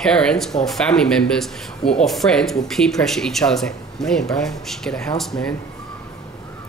parents or family members or friends will peer pressure each other, say, man, bro, you should get a house, man.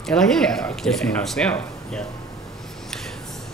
And like, yeah, I can get a house now. Yeah.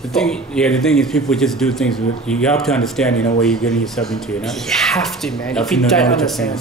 The thing is, people just do things. You have to understand, what you're getting yourself into. You have to, man. If you don't understand,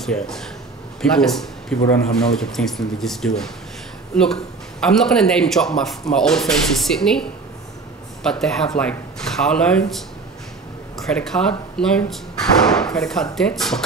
people don't have knowledge of things, and they just do it. Look, I'm not gonna name drop my old friends in Sydney, but they have like car loans, credit card loans, credit card debts. But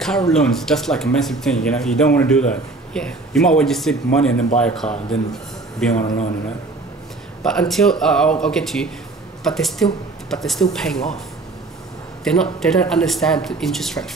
car loans, that's like a massive thing. You don't want to do that. Yeah. You might well just save money and then buy a car, and then be on a loan, But until I'll get to you, but they're still paying off. They don't understand the interest rate.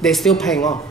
They're still paying off,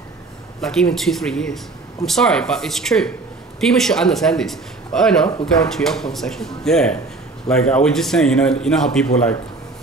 like even 2-3 years. I'm sorry, but it's true. People should understand this. But I know we'll go on to your conversation. Yeah, like I was just saying, you know how people like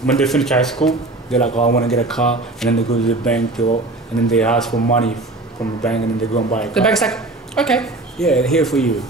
when they finish high school, they're like, oh, I want to get a car, and then they go to the bank and then they ask for money from the bank, and then they go and buy a car. The bank's like, okay, yeah, here for you.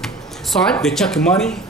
Sign. They chuck your money,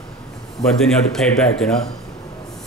but then you have to pay back,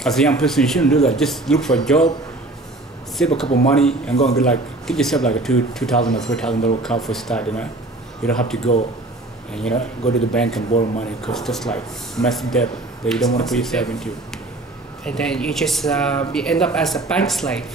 As a young person, you shouldn't do that. Just look for a job, save a couple money, and go and get yourself like a $2,000 or $3,000 car for a start, You don't have to go and, go to the bank and borrow money, because that's like massive debt that you don't want to put yourself into. And then you just you end up as a bank slave.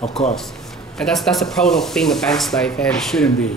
Of course. And that's the problem of being a bank slave. And it shouldn't be.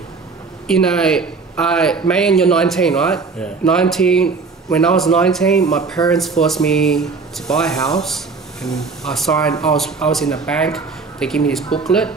May, and you're 19, right? Yeah. 19. When I was 19, my parents forced me to buy a house, and I signed. I was in the bank. They give me this booklet,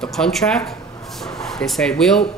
the contract. They say, Will,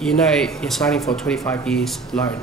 you're signing for a 25 years loan.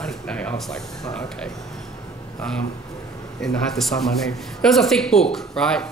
I didn't know. I was like, oh, okay. And I had to sign my name. It was a thick book, right?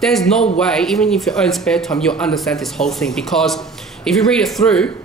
There's no way, even if you own spare time, you'll understand this whole thing, because if you read it through,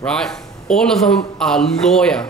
right, all of them are lawyer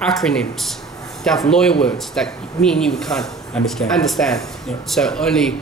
acronyms. They have lawyer words that me and you can't understand. Yeah. So only,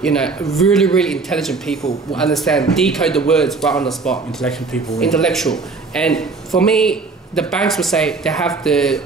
really, really intelligent people will understand, decode the words right on the spot. Intellectual people. Yeah. Intellectual. And for me, the banks will say they have the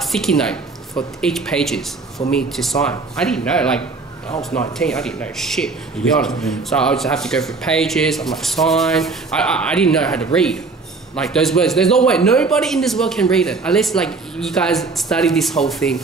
sticky note for each pages for me to sign. I didn't know, like, I was 19, I didn't know shit, to be honest. So I would have to go through pages, I'm like, sign. I didn't know how to read. Like those words, there's no way, nobody in this world can read it. Unless like you guys study this whole thing,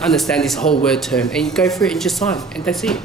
understand this whole word term, and you go through it and just sign, and that's it.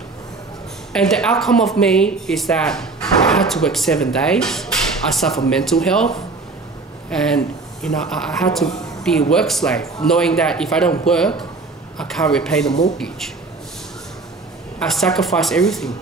And the outcome of me is that I had to work 7 days, I suffer mental health, and I had to be a work slave, knowing that if I don't work, I can't repay the mortgage. I sacrificed everything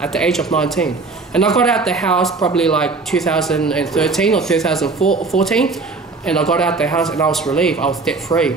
at the age of 19. And I got out the house probably like 2013 or 2014, and I got out the house and I was relieved, I was debt free.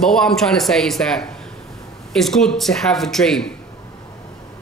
But what I'm trying to say is that it's good to have a dream,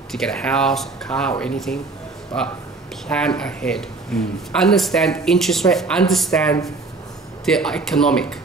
to get a house, a car or anything, but plan ahead. Understand interest rate, understand the economic.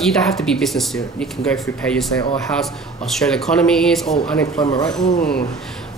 You don't have to be a business student. You can go through pages, say, oh, how's Australian economy is, oh, unemployment rate,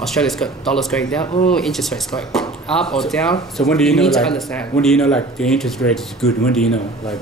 Australia's got dollars going down, interest rates going up or down. So when do you know, need to like, understand. when do you know, like, the interest rate is good? When do you know? Like,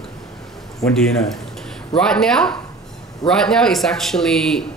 when do you know? Right now it's actually,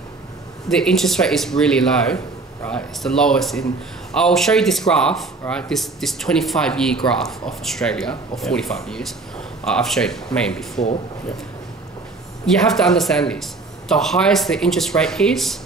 the interest rate is really low, right? It's the lowest in, I'll show you this graph, right? This 25-year graph of Australia, or 45 years. I've showed Maine before. Yeah. You have to understand this. The highest the interest rate is,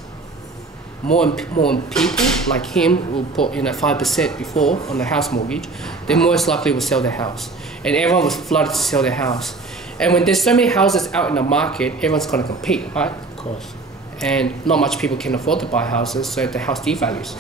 more people like him will put 5% before on the house mortgage, they most likely will sell their house. And everyone was flooded to sell their house. And when there's so many houses out in the market, everyone's going to compete, right? Of course. And not much people can afford to buy houses, so the house devalues.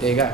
There you go.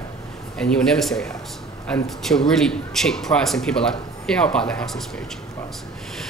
And you will never sell your house until really cheap price, and people are like, yeah, I'll buy the house, it's very cheap price.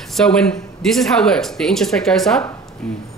So when this is how it works, the interest rate goes up,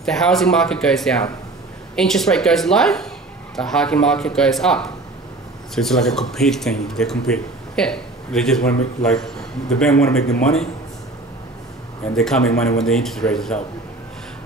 the housing market goes down. Interest rate goes low, the housing market goes up. So it's like a compete thing. They compete. Yeah. They just want to make, like, the bank want to make the money, and they can't make money when the interest rate is up.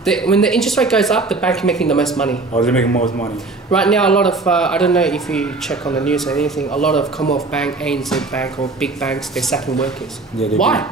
When the interest rate goes up, the bank is making the most money. Or they're making most money. Right now, a lot of, I don't know if you check on the news or anything, a lot of Commonwealth Bank, ANZ Bank, or big banks, they're sacking workers. Yeah, they why?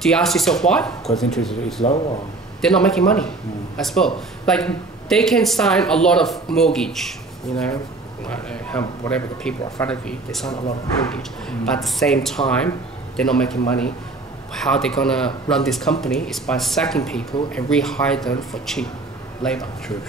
Do you ask yourself why? Because interest is low, or? They're not making money as well. Like, they can sign a lot of mortgage, you know, I don't know how, whatever the people in front of you, they sign a lot of mortgage, but at the same time, they're not making money. How they're gonna run this company is by sacking people and rehire them for cheap labor. True.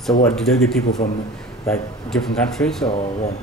So what, do they get people from like different countries or what?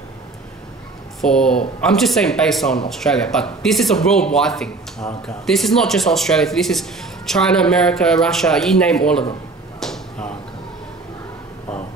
I'm just saying based on Australia, but this is a worldwide thing. Okay. This is not just Australia, this is China, America, Russia, you name all of them. Okay. Wow.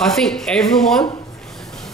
I think everyone,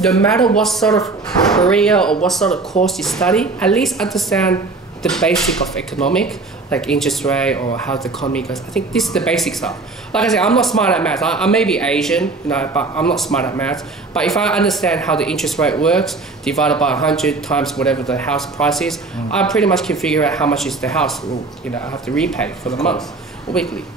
no matter what sort of career or what sort of course you study, at least understand the basic of economic, like interest rate or how the economy goes. I think this is the basic stuff. Like I said, I'm not smart at math. I may be Asian, you know, but I'm not smart at math. But if I understand how the interest rate works, divided by 100 times whatever the house price is, I pretty much can figure out how much is the house, you know, I have to repay for the month or weekly.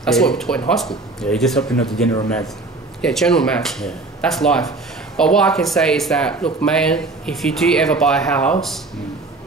That's what we taught in high school. Yeah, you just have to know the general math. Yeah, general math. Yeah. That's life. But what I can say is that, look, man, if you do ever buy a house,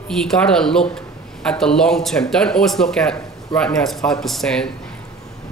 you gotta look at the long term. Don't always look at right now it's 5%,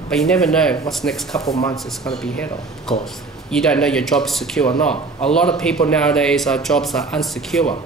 but you never know what's the next couple of months it's gonna be ahead of. Of course. You don't know your job is secure or not. A lot of people nowadays, jobs are unsecure.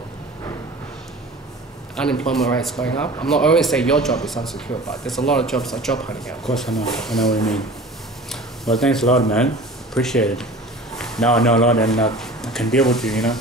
Unemployment rate's going up. I'm not always saying your job is unsecure, but there's a lot of jobs that are job hunting out. Of course, I know what you mean. Well, thanks a lot, man. Appreciate it. Now I know a lot, and I can be able to, you know,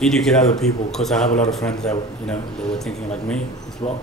educate other people, because I have a lot of friends that, you know, they were thinking like me as well.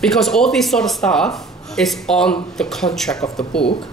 Because all this sort of stuff is on the contract of the book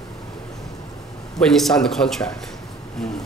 when you sign the contract.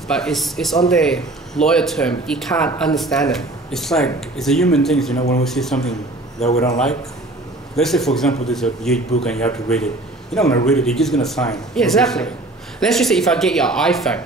But it's on the lawyer term. You can't understand it. It's like, it's a human thing, you know, when we see something that we don't like. Let's say, for example, there's a huge book and you have to read it. You're not going to read it, you're just going to sign. Yeah, exactly. Let's just say if I get your iPhone,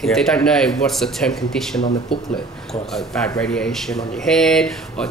and Yeah. they don't know what's the term condition on the booklet. Of course. Bad radiation on your head, or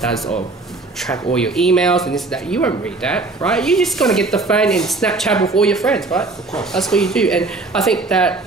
track all your emails and this and that. You won't read that, right? You're just gonna get the phone and Snapchat with all your friends, right? Of course. That's what you do. And I think that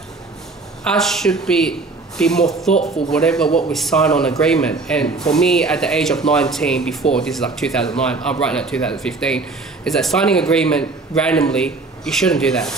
us should be more thoughtful what we sign on agreement. And for me, at the age of 19, before, this is like 2009, I'm right now 2015, is that signing agreement randomly, you shouldn't do that.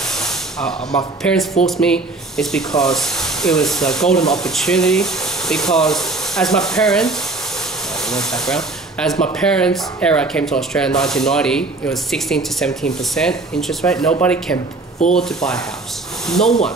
My parents forced me. It's because it was a golden opportunity. Because as my parents' era came to Australia in 1990, it was 16 to 17% interest rate. Nobody can afford to buy a house. No one.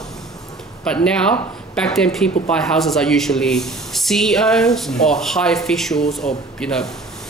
But now, back then, people buy houses are usually CEOs or high officials or, you know,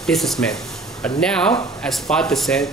businessmen. But now, as 5%,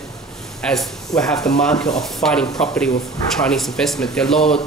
as we have the market of finding property with Chinese investment, they lowered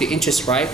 the interest rate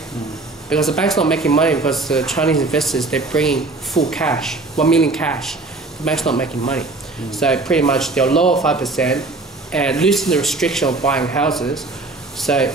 because the bank's not making money because the Chinese investors, they're bringing full cash, 1 million cash. The bank's not making money. So pretty much they'll lower 5% and loosen the restriction of buying houses. So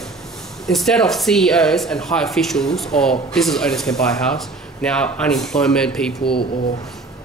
instead of CEOs and high officials or business owners can buy a house, now unemployment people or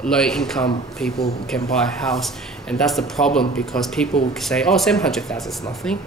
low income people can buy a house. And that's the problem because people say, oh, 700,000 is nothing.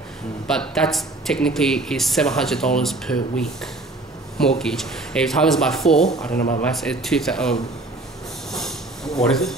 But that's technically is $700 per week mortgage. If you times by 4, I don't know my maths, it's 2,000. What is it?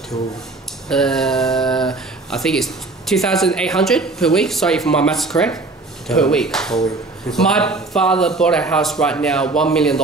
I think it's 2,800 per week. Sorry if my maths is correct. Per week. Per week. My father bought a house right now, $1 million,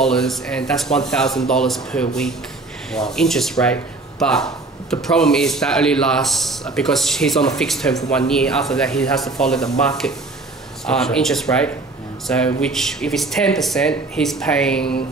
and that's $1,000 per week. Wow. Interest rate. But the problem is that only lasts because he's on a fixed term for 1 year. After that, he has to follow the market interest rate. So, which if it's 10%, he's paying,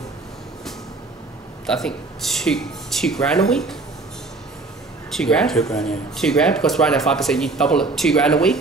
I think, two grand a week. 2 grand. 2 grand, yeah. 2 grand because right now 5%, you double it, 2 grand a week.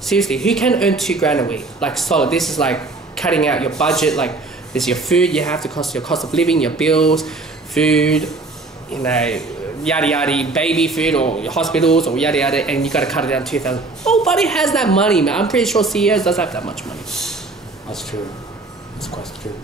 Seriously, who can earn 2 grand a week? Like solid. This is like cutting out your budget. Like there's your food. You have to cost your cost of living, your bills, food, you know, yada yada, baby food or hospitals or yada yada, and you got to cut it down to 2,000. Nobody has that money, man. I'm pretty sure CEOs does have that much money. That's true. That's quite true.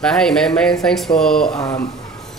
But hey, man, thanks for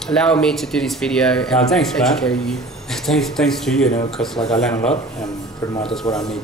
allowing me to do this video. No, thanks, man. Educating you. Thanks to you, you know, because like I learned a lot, and pretty much that's what I need.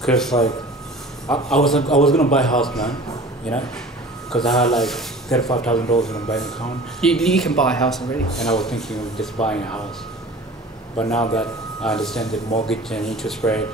Because like I was gonna buy a house, man, you know, because I had like $35,000 in a bank account. You can buy a house already. And I was thinking of just buying a house, but now that I understand the mortgage and interest rate,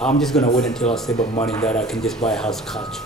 I'm just gonna wait until I save up money that I can just buy a house cash.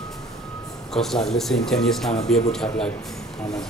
Cause like let's say in 10 years time I'll be able to have like I don't know,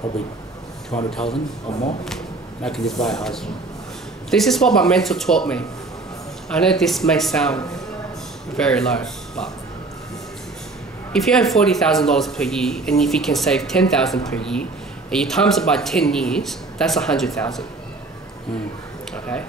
probably 200,000 or more, and I can just buy a house. This is what my mentor taught me. I know this may sound very low, but if you earn $40,000 per year, and if you can save $10,000 per year, and you times it by 10 years, that's $100,000. Okay.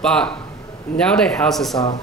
But nowadays houses are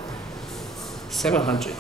700,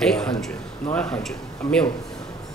800, 900, a mil.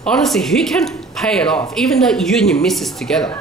Honestly, who can pay it off? Even though you and your missus together,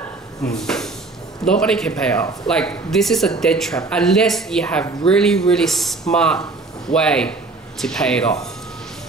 nobody can pay it off. Like, this is a dead trap unless you have really, really smart way to pay it off.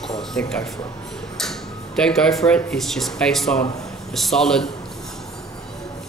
Of course. Then go for it. Don't go for it. It's just based on a solid,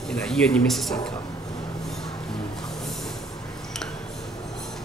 you and your missus income.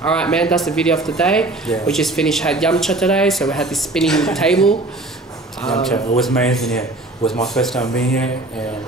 Alright man, that's the video of the day. Yeah. We just finished, had yamcha today, so we had this spinning table. Yamcha, it was amazing here. It was my first time being here, and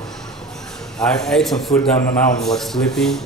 I ate some food down and now I'm like sleepy.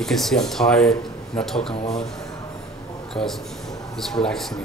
You can see I'm tired, not talking a lot, because it's relaxing,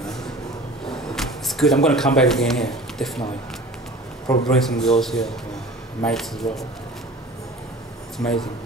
It's good, I'm gonna come back again here, definitely. Probably bring some girls here, mates as well. It's amazing.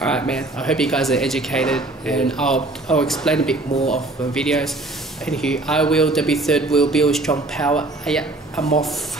Alright man, I hope you guys are educated, and I'll explain a bit more of the videos. Anywho, I will, the third wheel, build strong power. Yeah, I'm off.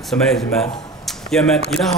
It's amazing, man. Yeah, man, you know how